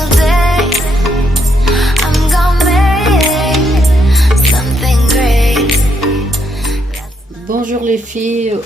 single day. I'm gonna make something great. Bonjour les filles,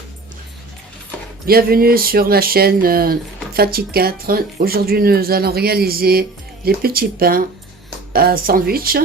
bienvenue sur la chaîne Fatih 4. Aujourd'hui nous allons réaliser les petits pains à sandwich.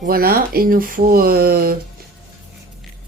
Voilà, il nous faut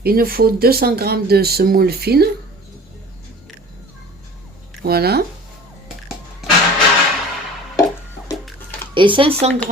200 g de semoule fine. Voilà. Et 500 g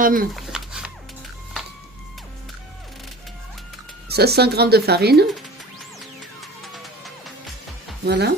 de farine. Voilà.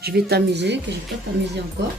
Je vais tamiser, que je n'ai pas tamisé encore.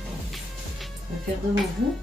Je vais faire devant vous.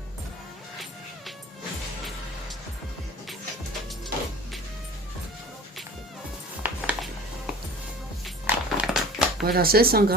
Voilà, 500 g.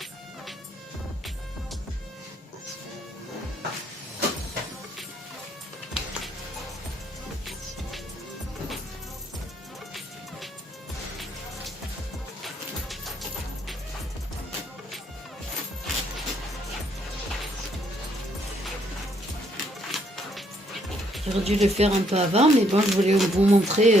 J'aurais dû le faire un peu avant, mais bon, je voulais vous montrer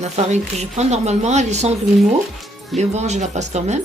la farine que je prends. Normalement, elle est sans grumeaux, mais bon, je la passe quand même.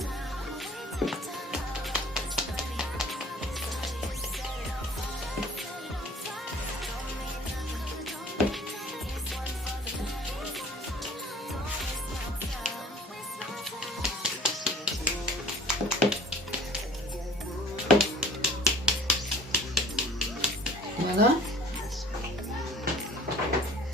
Voilà.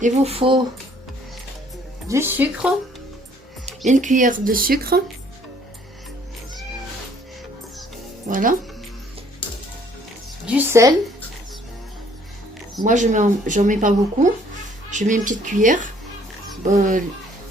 Il vous faut du sucre, une cuillère de sucre, voilà, du sel. Moi j'en mets pas beaucoup, je mets une petite cuillère.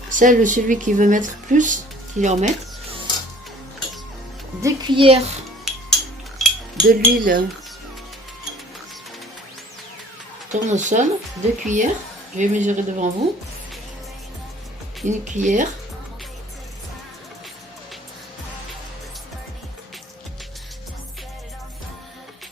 Sel, celui qui veut mettre plus, qu'il en mette. Des cuillères de l'huile tournesol, 2 cuillères. Je vais mesurer devant vous. Une cuillère.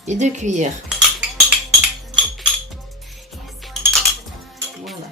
Et 2 cuillères. Voilà.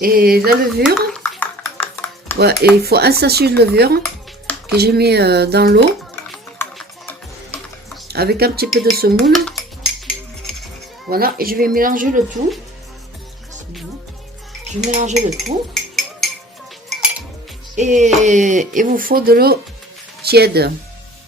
Et la levure. Ouais, et il faut un sachet de levure que j'ai mis dans l'eau. Avec un petit peu de semoule. Voilà, et je vais mélanger le tout. Je vais mélanger le tout. Et il vous faut de l'eau tiède.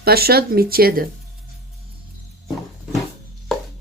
Pas chaude, mais tiède.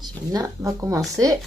Celui-là va commencer.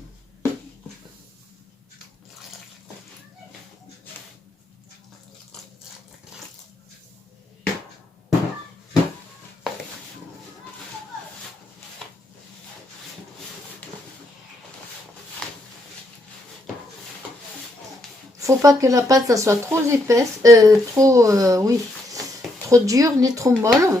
Faut pas que la pâte ça soit trop épaisse, trop dure ni trop molle.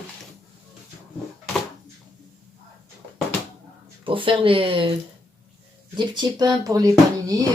Pour faire des petits pains pour les panini.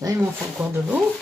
Là il m'en faut encore de l'eau.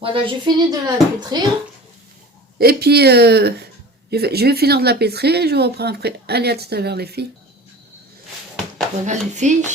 Voilà, j'ai fini de la pétrir. Et puis, je vais finir de la pétrir et je vous reprends après. Allez, à tout à l'heure, les filles. Voilà, les filles.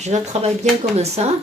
Je la travaille bien comme ça.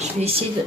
Je vais essayer de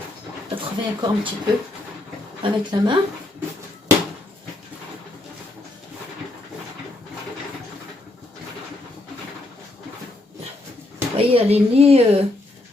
la travailler encore un petit peu avec la main. Vous voyez,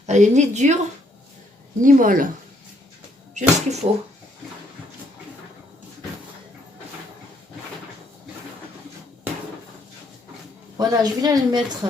elle est ni dure, ni molle. Juste ce qu'il faut. Voilà, je vais la mettre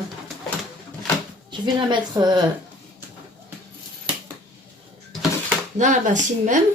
dans la bassine même.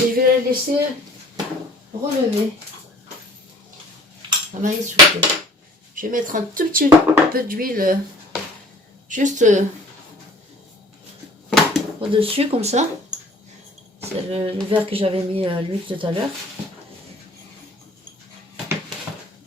Et je vais la laisser relever. la maïs soufflée. Je vais mettre un tout petit peu d'huile juste au-dessus comme ça. C'est le verre que j'avais mis à l'huile tout à l'heure.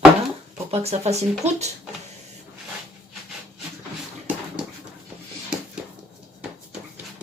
Voilà, pour pas que ça fasse une croûte.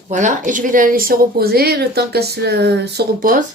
Voilà, et je vais la laisser reposer le temps qu'elle se repose.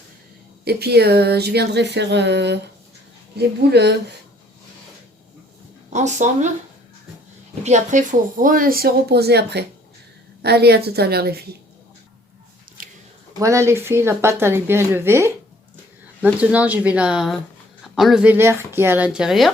Et puis je viendrai faire les boules ensemble. Et puis après, il faut laisser reposer après. Allez, à tout à l'heure les filles. Voilà les filles, la pâte elle est bien levée. Maintenant, je vais enlever l'air qui est à l'intérieur.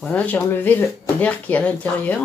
Voilà, j'ai enlevé l'air qui est à l'intérieur.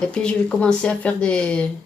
Et puis je vais commencer à faire des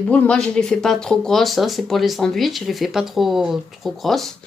boules. Moi, je ne les fais pas trop grosses. Hein. C'est pour les sandwichs. Je ne les fais pas trop grosses.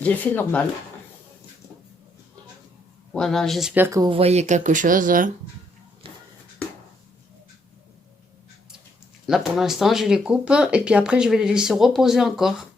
Je les fais normal. Voilà, j'espère que vous voyez quelque chose. Hein. Là, pour l'instant, je les coupe. Et puis après, je vais les laisser reposer encore.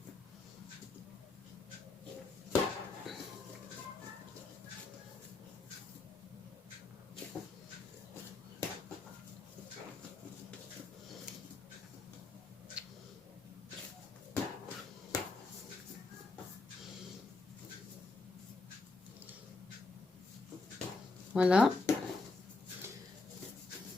Voilà.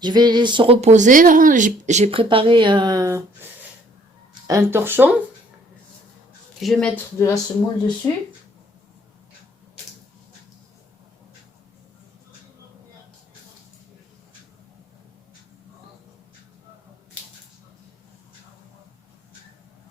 Je vais les laisser reposer là. J'ai préparé un torchon. Je vais mettre de la semoule dessus.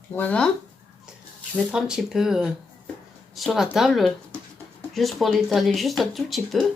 Voilà. Je vais mettre un petit peu sur la table, juste pour l'étaler juste un tout petit peu.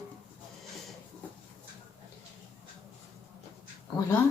Voilà.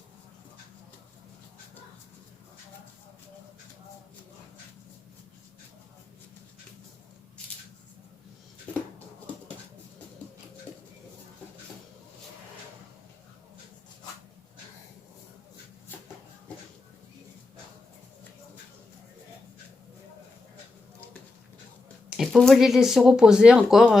Et pour vous les laisser reposer encore,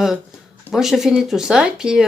moi je finis tout ça et puis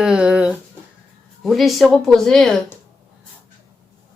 vous laissez reposer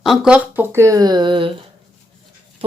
encore pour que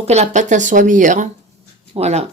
la pâte elle soit meilleure. Hein. Voilà.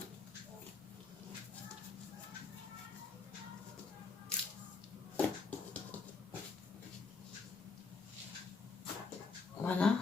Voilà.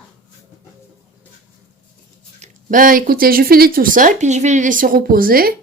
Ben écoutez, je finis tout ça et puis je vais les laisser reposer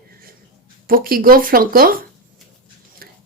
pour qu'ils gonflent encore.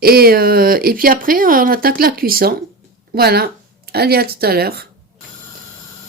Et puis après, on attaque la cuisson. Voilà. Allez, à tout à l'heure.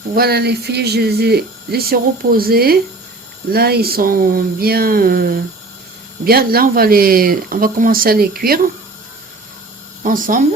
Voilà les filles, je les ai laissés reposer. Là, ils sont bien. Là, on va commencer à les cuire ensemble.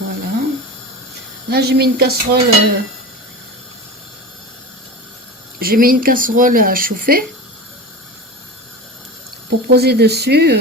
Voilà. Là, j'ai mis une casserole. J'ai mis une casserole à chauffer pour poser dessus.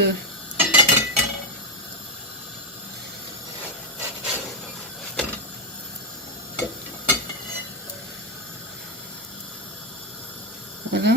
Voilà.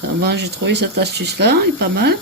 Ça va, j'ai trouvé cette astuce-là, elle est pas mal.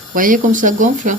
Vous voyez comme ça gonfle?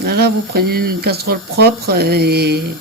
Voilà, vous prenez une casserole propre et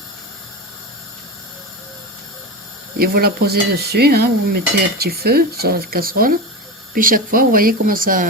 vous la posez dessus. Hein, vous mettez un petit feu sur la casserole. Puis chaque fois, vous voyez comment ça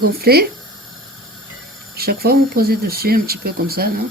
gonflait. Chaque fois, vous posez dessus un petit peu comme ça, non?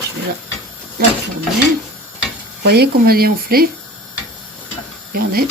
Je vais la tourner. Vous voyez comment elle est enflée? Regardez.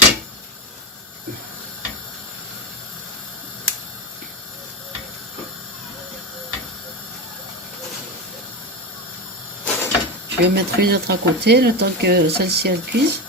Je vais en mettre une autre à côté, le temps que celle-ci elle cuise.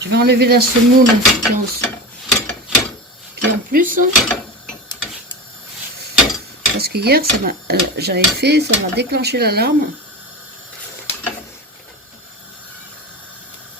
Je vais enlever la semoule qui est en plus. Parce que hier, j'avais fait, ça m'a déclenché l'alarme.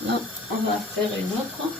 Là, on va faire une autre.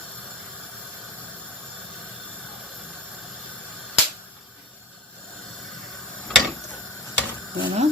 Voilà.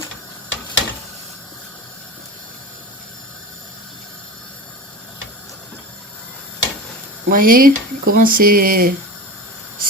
Vous voyez comment c'est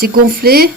gonflé.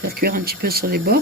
Faire cuire un petit peu sur les bords.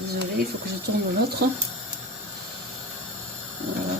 Désolée, il faut que je tourne l'autre. Voilà.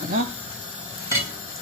Voilà.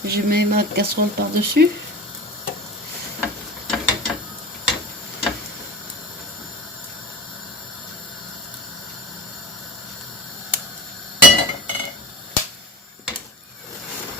Je mets ma casserole par-dessus.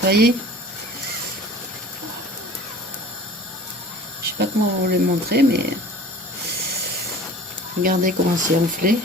Vous voyez, je sais pas comment vous le montrer, mais regardez comment c'est enflé.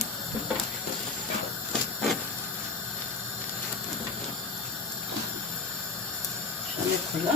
Je vais mettre là.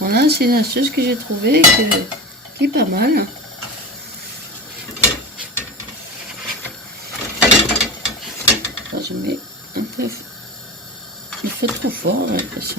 Voilà, c'est une astuce que j'ai trouvée qui est pas mal. Là, je mets un peu le feu trop fort, j'ai l'impression.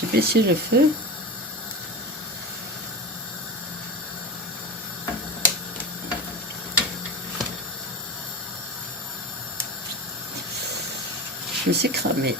J'ai baissé le feu. Je me suis cramé.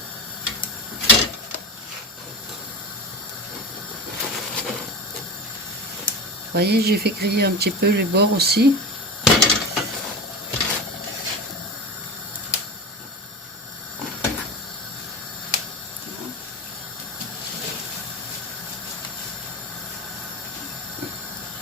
Vous voyez, j'ai fait griller un petit peu les bords aussi.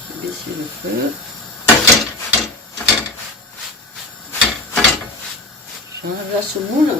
J'ai baissé le feu. J'enlève la semoule.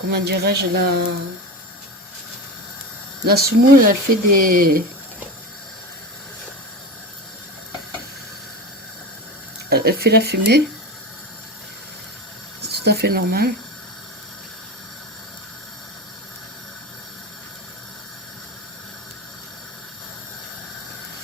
Comment dirais-je, la semoule, elle fait elle fait la fumée. C'est tout à fait normal.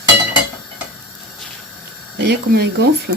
Vous voyez comment elle gonfle.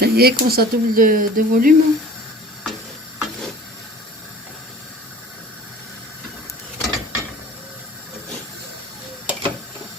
Vous voyez comment ça double de volume.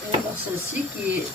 On va voir celle-ci qui est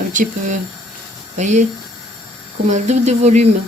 un petit peu, vous voyez, comme un double de volume.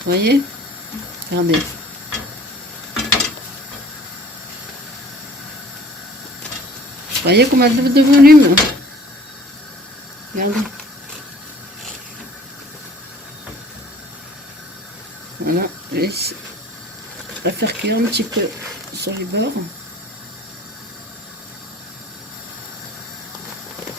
Vous voyez? Regardez. Vous voyez comme un double de volume? Regardez. Voilà. Et on va faire cuire un petit peu sur les bords.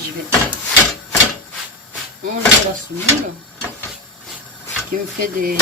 Je vais enlever la semoule qui me fait de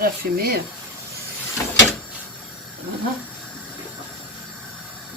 la fumée. Voilà.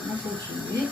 On va continuer.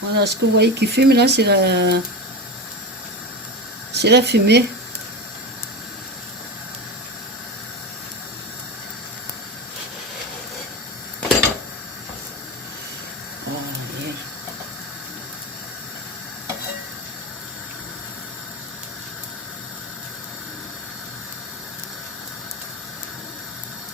Voilà, ce que vous voyez qui fume là, c'est la fumée.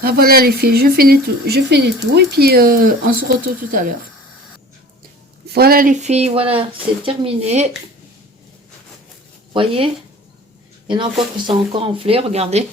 Ah voilà les filles, je finis tout et puis on se retrouve tout à l'heure. Voilà les filles, voilà, c'est terminé. Voyez, il y en a encore qui sont encore enflés, regardez.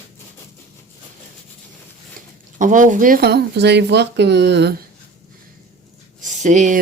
On va ouvrir, hein. Vous allez voir que c'est...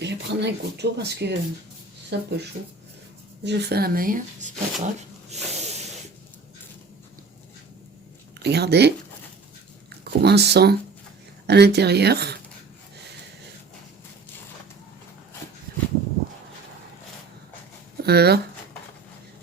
je vais prendre un couteau parce que c'est un peu chaud. Je fais la main, c'est pas grave. Regardez comment ça sent à l'intérieur. Voilà.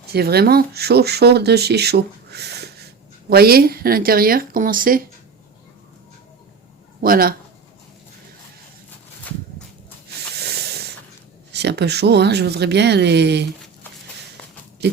C'est vraiment chaud, chaud de chez chaud. Voyez à l'intérieur comment c'est? Voilà. C'est un peu chaud, hein. Je voudrais bien les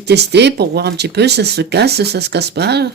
tester pour voir un petit peu si ça se casse, si ça se casse pas.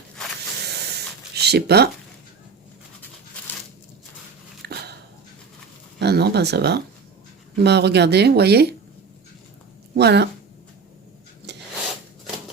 Je sais pas. Ah non, ben ça va. Bah regardez, vous voyez? Voilà.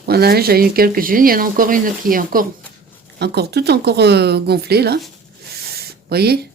Voilà, j'ai eu quelques-unes. Il y en a encore une qui est encore toute gonflée là. Vous voyez?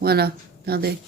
Voilà, regardez.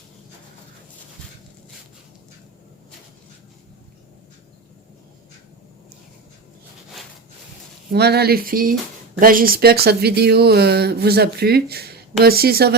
Voilà les filles. Bah, j'espère que cette vidéo vous a plu. Bah, si ça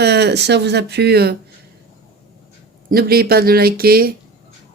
vous a plu, n'oubliez pas de liker.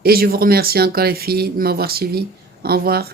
Et je vous remercie encore les filles de m'avoir suivi. Au revoir.